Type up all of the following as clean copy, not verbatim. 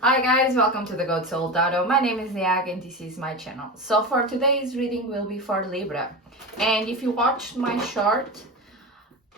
Hi guys, welcome to the God Soul Dado. My name is Niag and this is my channel. So for today's reading will be for Libra. And if you watched my short,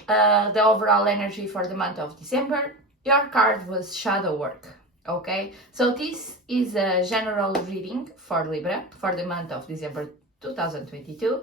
the overall energy for the month of December, your card was shadow work. Okay, so this is a general reading for Libra for the month of December 2022.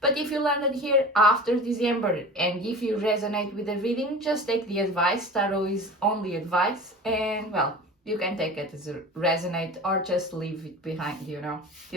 But if you landed here after December and if you resonate with the reading, just take the advice. Tarot is only advice, and well, you can take it as a resonate or just leave it behind, you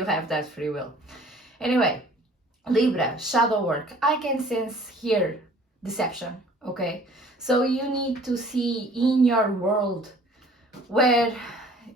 have that free will. Anyway, Libra, shadow work. I can sense here deception, okay? So you need to see in your world where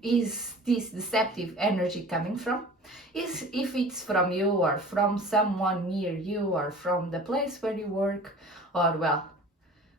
is this deceptive energy coming from. Is if it's from you or from someone near you or from the place where you work, or well,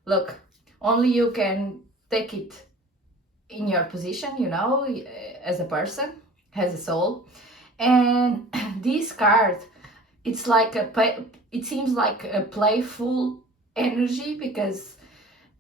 look, only you can take it in your position, as a person, as a soul. And this card, it's like it seems like a playful energy, because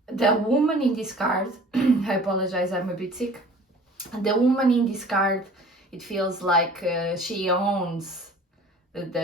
the woman in this card I apologize, I'm a bit sick. The woman in this card, it feels like she owns it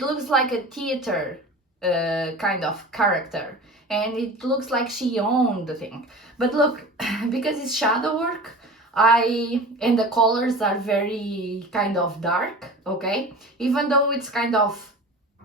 looks like a theater kind of character, and it looks like she owned the thing. But look, because it's shadow work, and the colors are very kind of dark, okay, even though it's kind of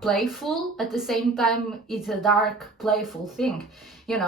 playful, at the same time it's a dark playful thing,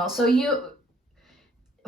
so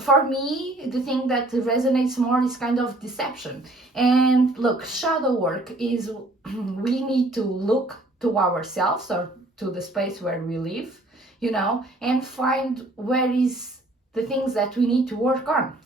for me, the thing that resonates more is kind of deception. And look, shadow work is we need to look to ourselves or to the space where we live, and find where is the things that we need to work on.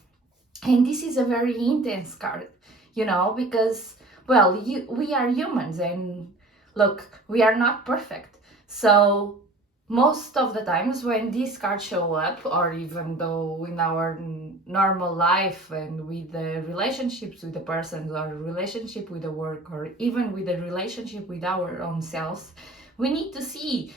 And this is a very intense card, because, well, we are humans, and look, we are not perfect. So most of the times when these cards show up, or even though in our normal life and with the relationships with the persons, or relationship with the work, or even with the relationship with our own selves, we need to see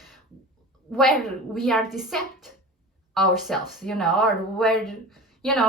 where we are decept ourselves, or where,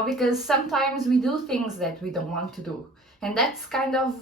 because sometimes we do things that we don't want to do, and that's kind of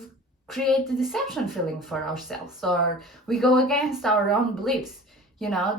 create the deception feeling for ourselves, or we go against our own beliefs.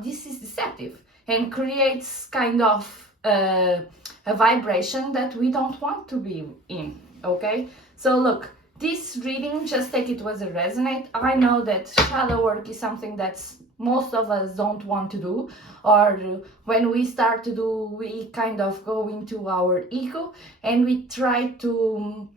This is deceptive and creates kind of a vibration that we don't want to be in, okay? So look, this reading, just take it as a resonate. I know that shadow work is something that's most of us don't want to do, or when we start to do, we kind of go into our ego and we try to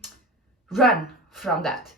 run from that,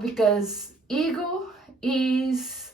because ego is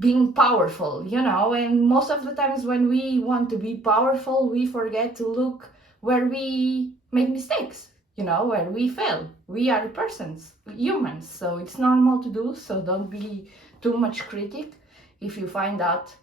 being powerful, and most of the times when we want to be powerful, we forget to look where we make mistakes, where we fail. We are persons, humans, so it's normal to do, so don't be too much critic. If you find out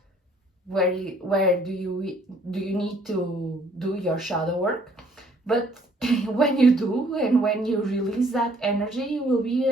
where do you need to do your shadow work, but when you do and when you release that energy, you will be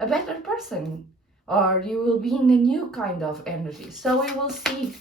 a better person, or you will be in a new kind of energy. So we will see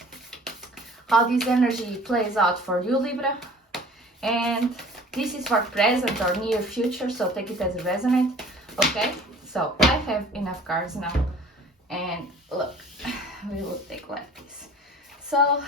how this energy plays out for you, Libra. And this is for present or near future, so take it as a resonate. Okay, so I have enough cards now, and look, we will take like this. So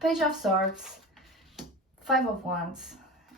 Page of Swords, Five of Wands,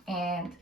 and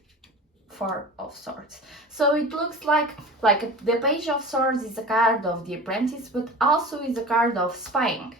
Four of Swords. So it looks like the Page of Swords is a card of the apprentice, but also is a card of spying,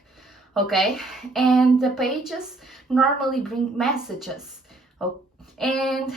okay? And the pages normally bring messages. Oh, and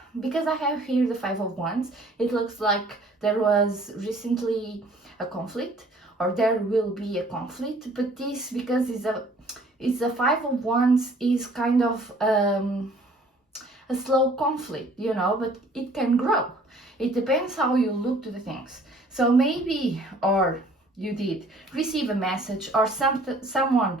because I have here the Five of Wands, it looks like there was recently a conflict, or there will be a conflict, but this, because it's a Five of Wands, is kind of a slow conflict, but it can grow. It depends how you look to the things. So maybe, or you did receive a message, or someone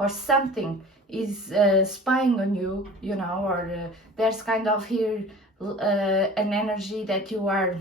or something is spying on you, or there's kind of here an energy that you are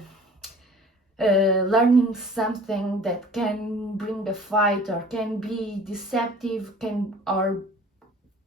learning something that can bring a fight, or can be deceptive,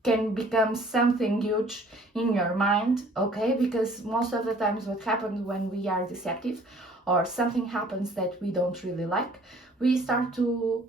can become something huge in your mind, okay? Because most of the times what happens when we are deceptive or something happens that we don't really like, we start to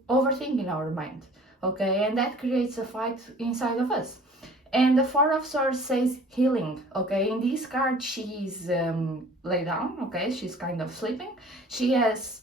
overthink in our mind, okay? And that creates a fight inside of us. And the Four of Swords says healing, okay? In this card, she's laid down, okay? She's kind of sleeping. She has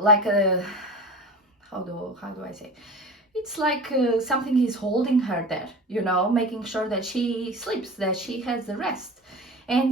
like a, how do I say? It's like something is holding her there, you know, making sure that she sleeps, that she has the rest. And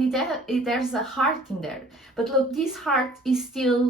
there's a heart in there. But look, this heart is still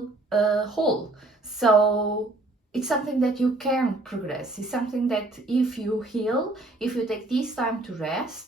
whole. So it's something that you can progress. It's something that if you heal, if you take this time to rest,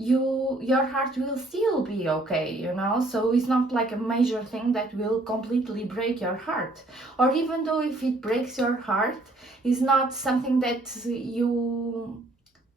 your heart will still be okay, you know. So it's not like a major thing that will completely break your heart. Or even though if it breaks your heart, it's not something that you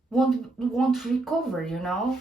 won't recover, you know.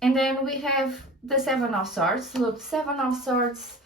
And then we have the Seven of Swords. Look, Seven of Swords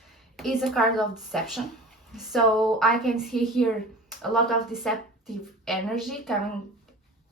is a card of deception. So I can see here a lot of deceptive energy coming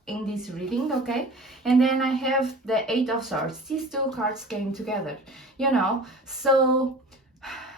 in this reading, okay? And then I have the Eight of Swords. These two cards came together, you know. So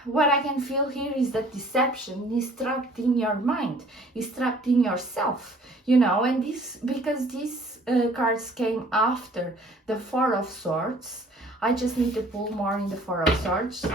what I can feel here is that deception is trapped in your mind, is trapped in yourself, you know. And this, because these cards came after the Four of Swords, I just need to pull more in the Four of Swords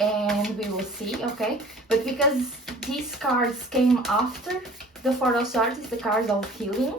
and we will see, okay? But because these cards came after the Four of Swords, is the card of healing,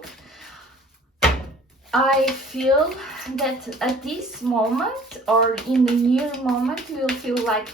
I feel that at this moment or in the near moment you will feel like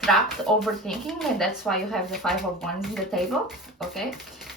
trapped, overthinking, and that's why you have the Five of Wands in the table, okay?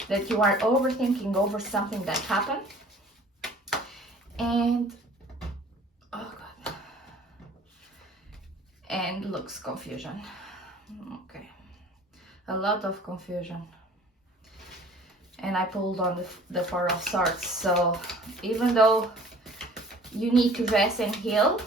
That you are overthinking over something that happened. And oh god, and looks confusion, okay, a lot of confusion. And I pulled on the Four of Swords. So even though you need to rest and heal,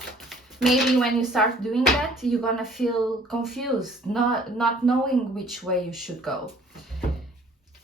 maybe when you start doing that, you're gonna feel confused, not knowing which way you should go.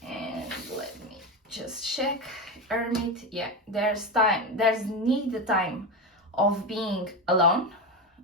And let me just check. Hermit, yeah, there's the time of being alone,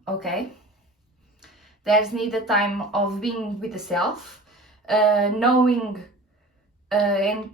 okay? There's the time of being with the self, knowing and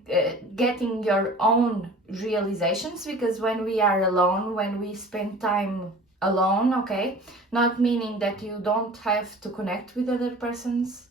getting your own realizations, because when we are alone, when we spend time alone, okay, not meaning that you don't have to connect with other persons,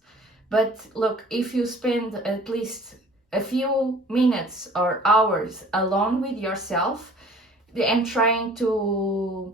but look, if you spend at least a few minutes or hours alone with yourself and trying to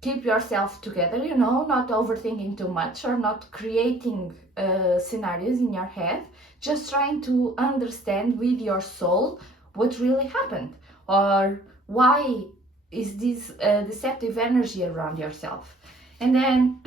keep yourself together, you know, not overthinking too much or not creating scenarios in your head, just trying to understand with your soul what really happened, or why is this deceptive energy around yourself. And then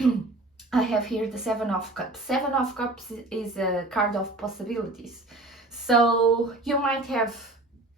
I have here the Seven of Cups. Seven of Cups is a card of possibilities. So you might have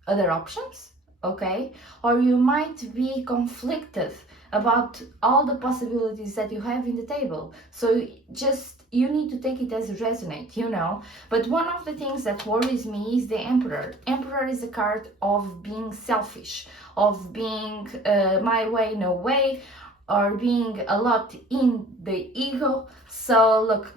other options, okay? Or you might be conflicted about all the possibilities that you have in the table. So just, you need to take it as resonate, you know. But one of the things that worries me is the Emperor. Emperor is a card of being selfish, of being my way, no way, or being a lot in the ego. So look,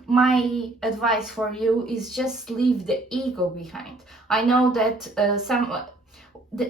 my advice for you is just leave the ego behind. I know that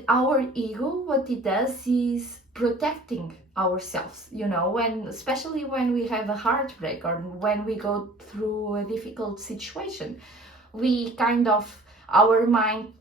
our ego, what it does is protecting ourselves, you know, especially when we have a heartbreak or when we go through a difficult situation, we kind of, our mind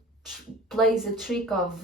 plays a trick of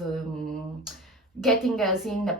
getting us in a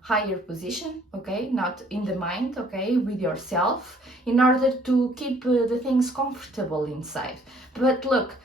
higher position, okay, not in the mind, okay, with yourself, in order to keep the things comfortable inside. But look,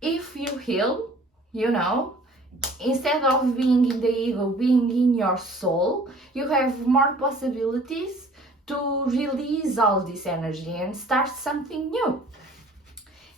if you heal, you know, instead of being in the ego, being in your soul, you have more possibilities to release all this energy and start something new.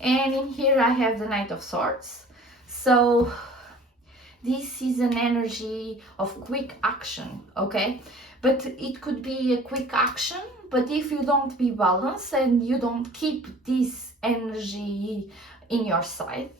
And in here I have the Knight of Swords. So this is an energy of quick action, okay? But it could be a quick action, but if you don't be balanced and you don't keep this energy in your side,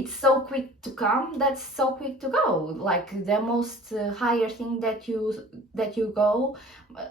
it's so quick to come, that's so quick to go. Like the most higher thing that you go,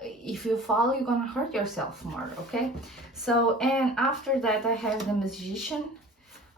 if you fall, you're gonna hurt yourself more. Okay, so and after that I have the Magician,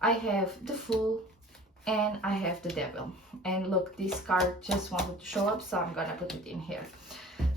I have the Fool, and I have the Devil. And look, this card just wanted to show up, so I'm gonna put it in here.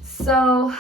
So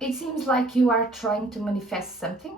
it seems like you are trying to manifest something,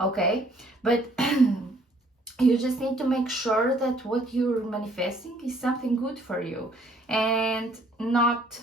okay, but you just need to make sure that what you're manifesting is something good for you, and not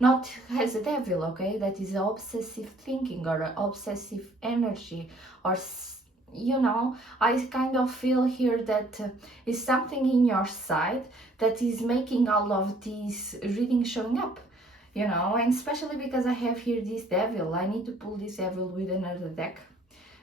not as a devil, okay, that is obsessive thinking or obsessive energy, or you know, I kind of feel here that is something in your side that is making all of these readings showing up, you know, and especially because I have here this devil. I need to pull this devil with another deck,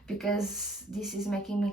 because this is making me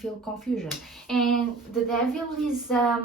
feel confusion. And the devil is a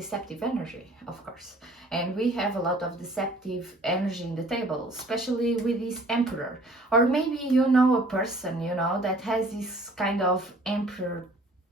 deceptive energy, of course, and we have a lot of deceptive energy in the table, especially with this Emperor. Or maybe you know a person, you know, that has this kind of Emperor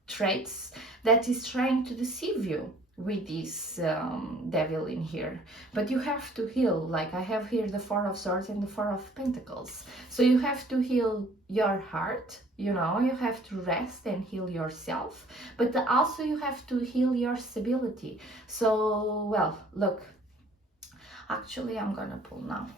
traits, that is trying to deceive you with this devil in here. But you have to heal. Like I have here the Four of Swords and the Four of Pentacles, so you have to heal your heart, you know, you have to rest and heal yourself, but also you have to heal your stability. So, well, look, actually I'm gonna pull now.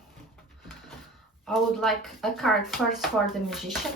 I would like a card first for the Magician,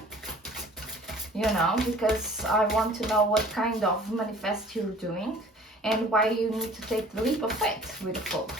you know, because I want to know what kind of manifest you're doing and why you need to take the leap of faith with the Fool.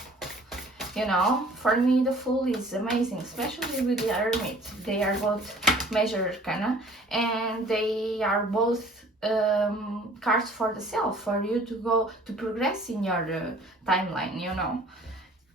You know, for me the Fool is amazing, especially with the Hermit. They are both major arcana, and they are both cards for the self, for you to go to progress in your timeline, you know.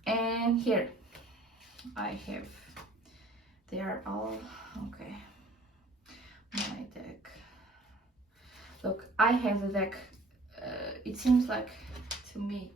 And here I have, they are all okay. My deck, look, I have the deck, it seems like to me,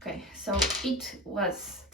okay, so it was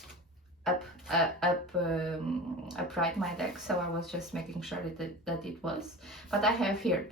upright, my deck, so I was just making sure that it was. But I have here,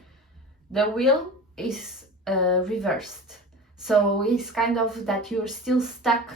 the Wheel is reversed, so it's kind of that you're still stuck,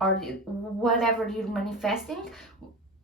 or whatever you're manifesting,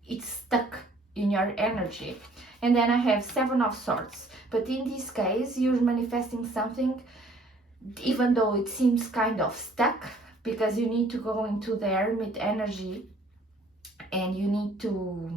it's stuck in your energy. And then I have Seven of Swords, but in this case you're manifesting something, even though it seems kind of stuck, because you need to go into the Hermit energy, and you need to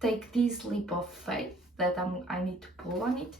take this leap of faith that I need to pull on it.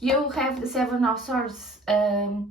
You have the Seven of Swords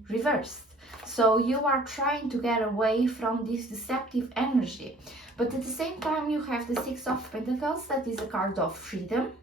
reversed, so you are trying to get away from this deceptive energy. But at the same time you have the Six of Pentacles, that is a card of freedom,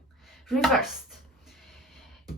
reversed.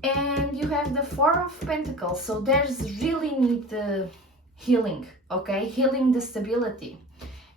And you have the Four of Pentacles, so there's really need healing, okay, healing the stability.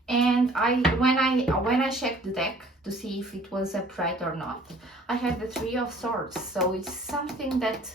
And when I checked the deck to see if it was upright or not, I had the Three of Swords, so it's something that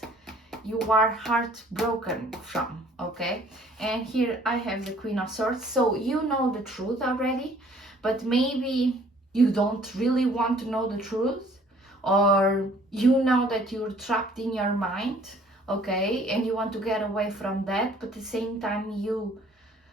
you are heartbroken from, okay. And here I have the Queen of Swords, so you know the truth already, but maybe you don't really want to know the truth, or you know that you're trapped in your mind, okay, and you want to get away from that, but at the same time you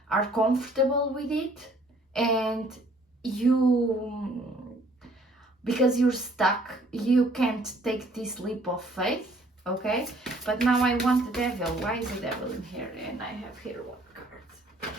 are comfortable with it, and you, because you're stuck, you can't take this leap of faith, okay. But now I want the Devil. Why is the Devil in here? And I have here one card,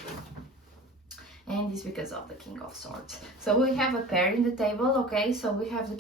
and it's because of the King of Swords. So we have a pair in the table, okay. So we have the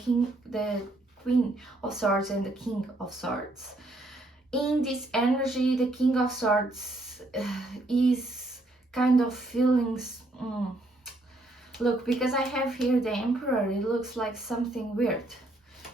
Queen of Swords and the King of Swords. In this energy, the King of Swords is kind of feelings. Look, because I have here the Emperor, it looks like something weird,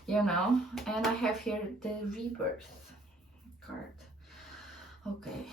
you know. And I have here the Rebirth card, okay,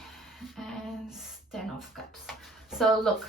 and Ten of Cups. So look,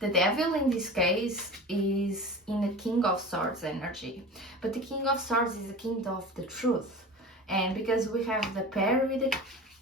the Devil in this case is in the King of Swords energy, but the King of Swords is the king of the truth. And because we have the pair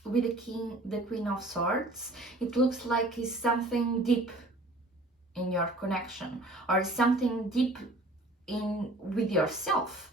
with the Queen of Swords, it looks like it's something deep in your connection, or something deep in with yourself.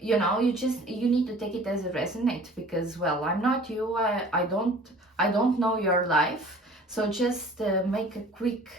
You know, you need to take it as a resonate, because, well, I'm not you. I don't know your life. So just make a quick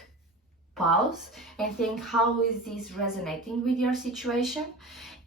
pause and think, how is this resonating with your situation?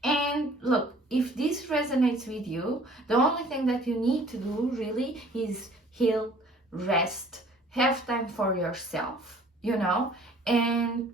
And look, if this resonates with you, the only thing that you need to do really is heal, rest, have time for yourself, you know. And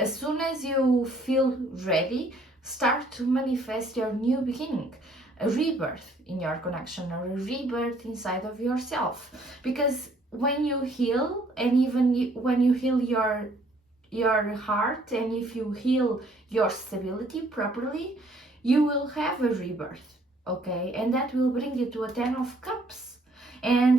as soon as you feel ready, start to manifest your new beginning, a rebirth in your connection, or a rebirth inside of yourself. Because when you heal, and even when you heal your heart, and if you heal your stability properly, you will have a rebirth, okay? And that will bring you to a 10 of cups. And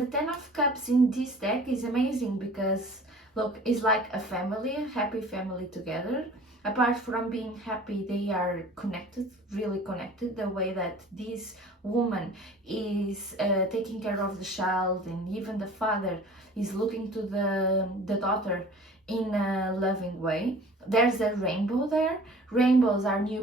the 10 of cups in this deck is amazing, because look, it's like a family, a happy family together. Apart from being happy, they are connected, really connected. The way that this woman is taking care of the child, and even the father is looking to the daughter in a loving way. There's a rainbow there. Rainbows are new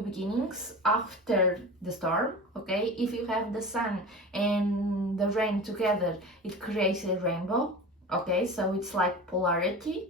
beginnings after the storm, okay? If you have the sun and the rain together, it creates a rainbow, okay? So it's like polarity,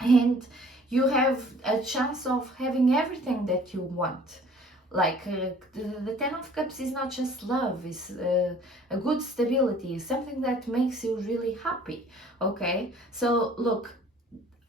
and you have a chance of having everything that you want. Like the 10 of cups is not just love, it's a good stability, something that makes you really happy, okay? So look,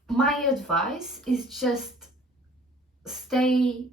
my advice is just stay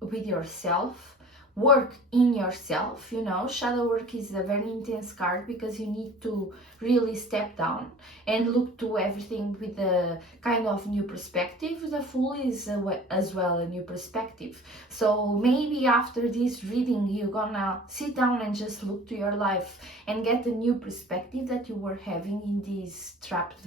with yourself, work in yourself. You know, shadow work is a very intense card, because you need to really step down and look to everything with a kind of new perspective. The Fool is as well a new perspective. So maybe after this reading, you're gonna sit down and just look to your life and get a new perspective that you were having in this trapped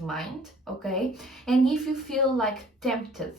mind, okay? And if you feel like tempted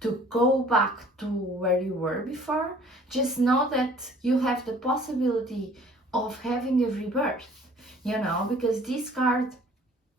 to go back to where you were before, just know that you have the possibility of having a rebirth, you know, because this card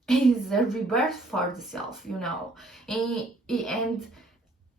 is a rebirth for the self, you know. And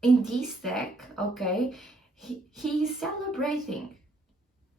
in this deck, okay, he's celebrating.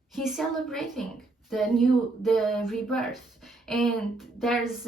He's celebrating the rebirth. And there's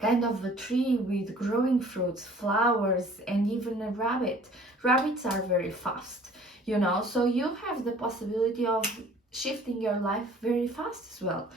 kind of a tree with growing fruits, flowers, and even a rabbit. Rabbits are very fast, you know, so you have the possibility of shifting your life very fast as well.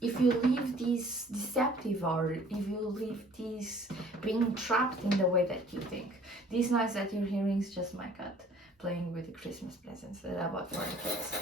If you leave this deceptive, or if you leave this being trapped in the way that you think. This noise that you're hearing is just my cat playing with the Christmas presents that I bought for the kids.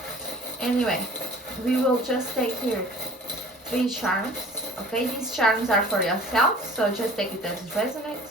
Anyway, we will just take here 3 charms, okay? These charms are for yourself, so just take it as resonate.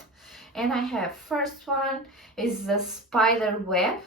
And I have, first one is the spider web,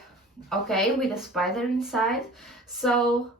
okay, with a spider inside. So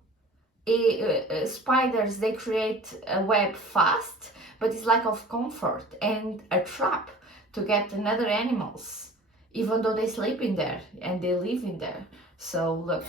spiders, they create a web fast, but it's lack of comfort and a trap to get another animals, even though they sleep in there and they live in there. So look,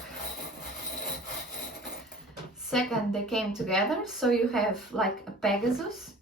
second, they came together. So you have like a Pegasus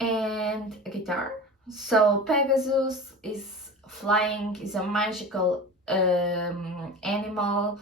and a guitar. So Pegasus is flying, is a magical animal.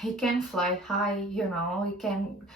He can fly high, you know, he can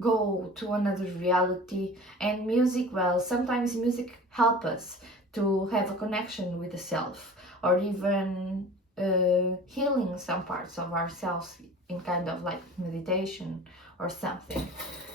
go to another reality. And music, well, sometimes music help us to have a connection with the self, or even healing some parts of ourselves in kind of like meditation or something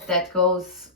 that goes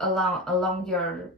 along your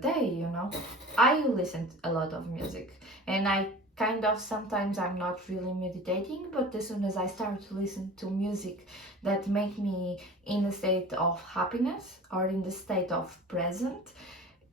day, you know. I listen to a lot of music, and I kind of sometimes I'm not really meditating, but as soon as I start to listen to music that make me in a state of happiness or in the state of present,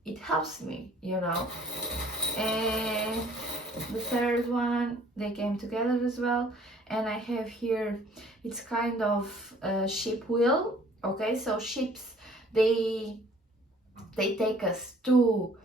it helps me, you know. And the third one, they came together as well. And I have here, it's kind of a ship wheel, okay? So ships, they take us to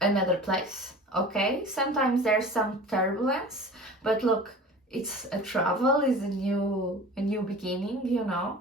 another place, okay? Sometimes there's some turbulence, but look, it's a travel, is a new beginning, you know.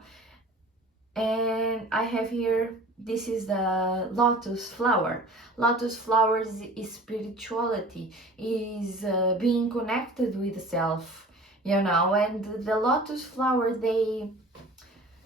And I have here, this is the lotus flower. Lotus flowers is spirituality, is being connected with the self, you know. And the lotus flower,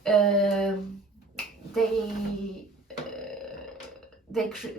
uh, they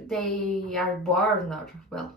they are born, or well,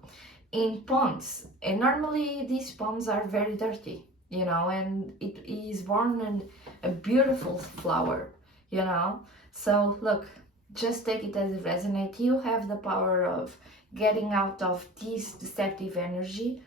in ponds, and normally these ponds are very dirty, you know, and it is born in a beautiful flower, you know. So look, just take it as it resonates. You have the power of getting out of this deceptive energy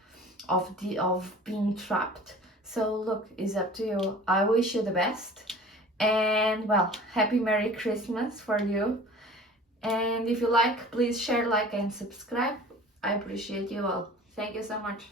of being trapped. So look, it's up to you. I wish you the best, and well, happy Merry Christmas for you. And if you like, please share, like, and subscribe. I appreciate you all. Thank you so much.